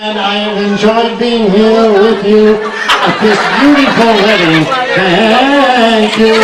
And I have enjoyed being here with you at this beautiful wedding. Thank you.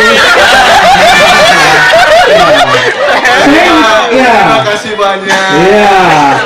Terima kasih banyak.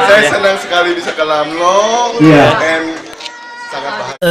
Saya senang sekali bisa ke Lamlo. And sangat bahagia.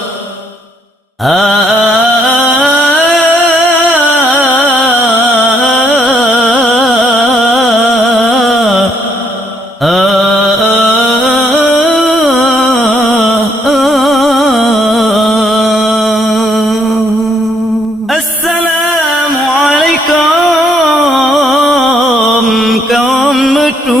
Assalamualaikum kaum mertua,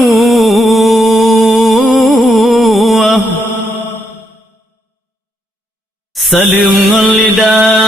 salam lidah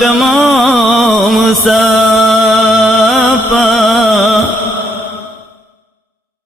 kamu musapa,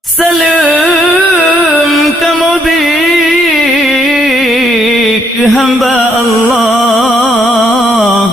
salam kamu bik hamba Allah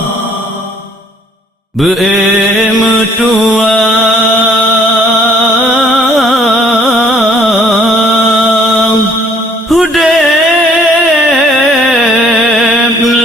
bermertua. Hudeb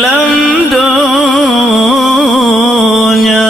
lam dunya.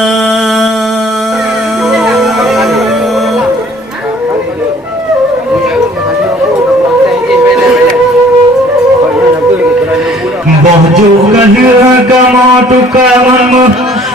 Boh juga dia kamu tukamanmu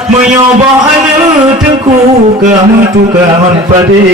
menyoba anu teku kamu tukaman pade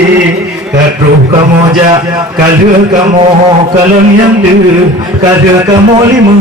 kadruh kamu ja kalau kamu kalon yang de kalau kamu lima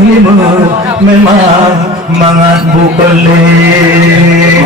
memang mangat bukale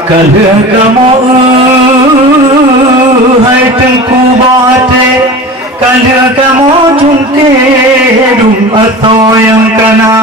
kalau kamu hai tengku bate kalau kamu jungke dum atau yang kana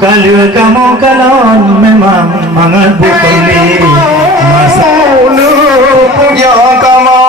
kalau kamu kalon memang mangat bukale masa ulu punya kamu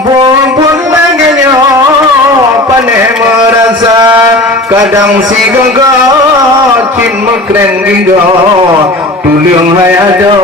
bumbun baganya pane merasa kadang si genggot kin mekren gigo tuliang hai ada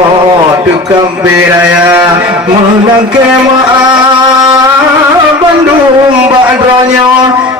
tukam beraya melangke maaf bandung badronya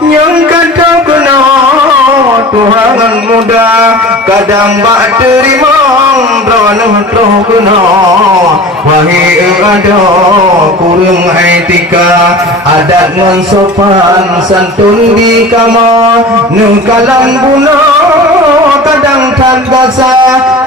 yang kata kena Tuhan muda kadang bak terima drono kena wahi ada kurang etika adat ngan sopan santun di kama nengkalang buna kadang tak gasa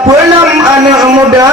pulang anak muda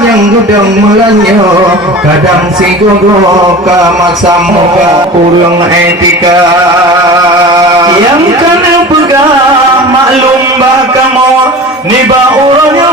yang gudang melanyo kadang si gogo kamasa muka kurang etika yang kena pegang maklum bakamu niba uranya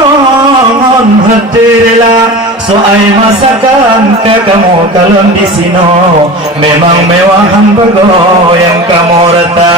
ngon hati rela soal masakan ke kamu kalon di sino memang mewahan bago yang kamu rata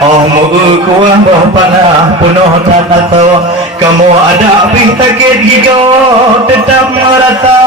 oh mugu kuah boh panah penuh tanato kamu ada api takit gigo tetap merata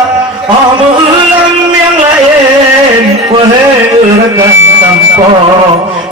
oh mugulam yang lain wahai rekan tampo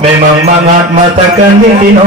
memang mangat matakan di tino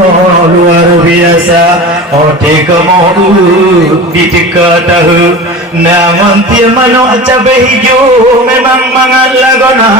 luar biasa oh teka mau di teka tahu namun tiap mana cabai hijau memang mangat lagona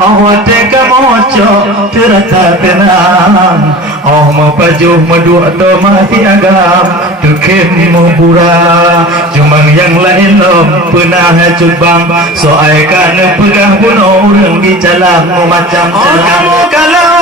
oh teka mau cok terata kenang oh mau pajuh medua atau mati agam tukem mubura cuma yang lain lom pernah cubang soal kan pegang bunuh orang di jalan macam oh kamu kalau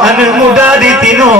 anak muda di Tino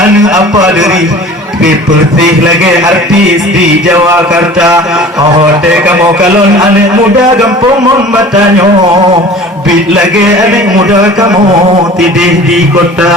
anak apa dari Pertih lagi artis di Jawakarta oh te kamu kalon anak muda gampang membatanyo bit lagi anak muda kamu tidih di kota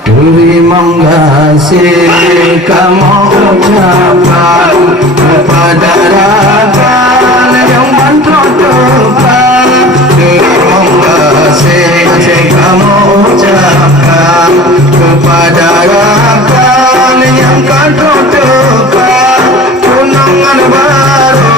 terima kasih kamu ucapkan kepada rakan yang bantu depan terima kasih kamu ucapkan kepada rakan yang bantu depan tunangan baru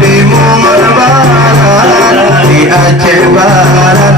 di Mungal Barat di Aceh Barat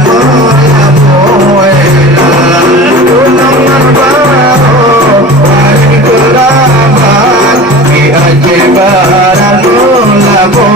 tunangan baru hari kerabat di Aceh Barat melaku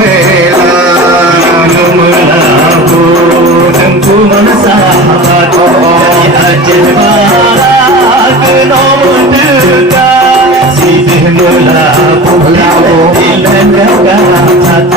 wela melaku tengku sahabat dari Aceh Barat ke nomor dekat sibih melaku ilan dekat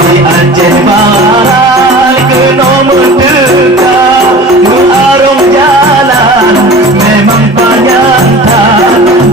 di Aceh Barat ke nomor dekat mengarung jalan memang panjang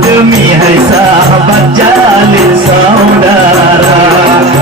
demi hai sahabat jalin saudara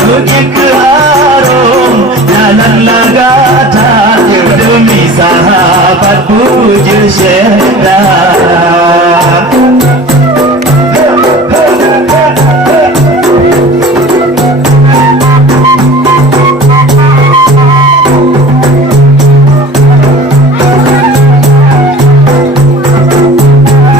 pergi ke arung jalan lagata demi sahabat puja syedara.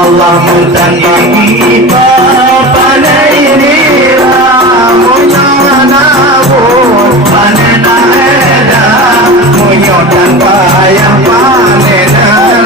Allah mutan ini pada ini munya nabur panen ada munya dan payah panen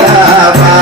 laba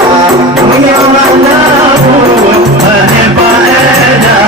munya nabur panen ada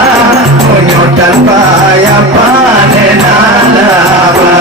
munya dan payah panen laba.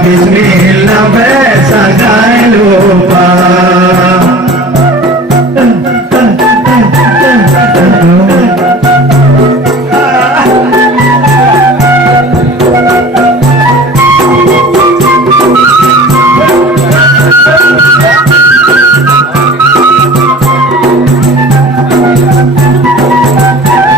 Bismillah besa gai lupa.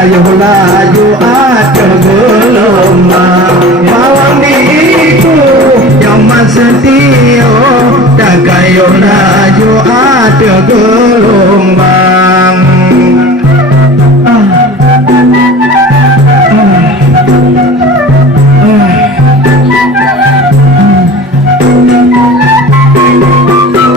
ayuhlah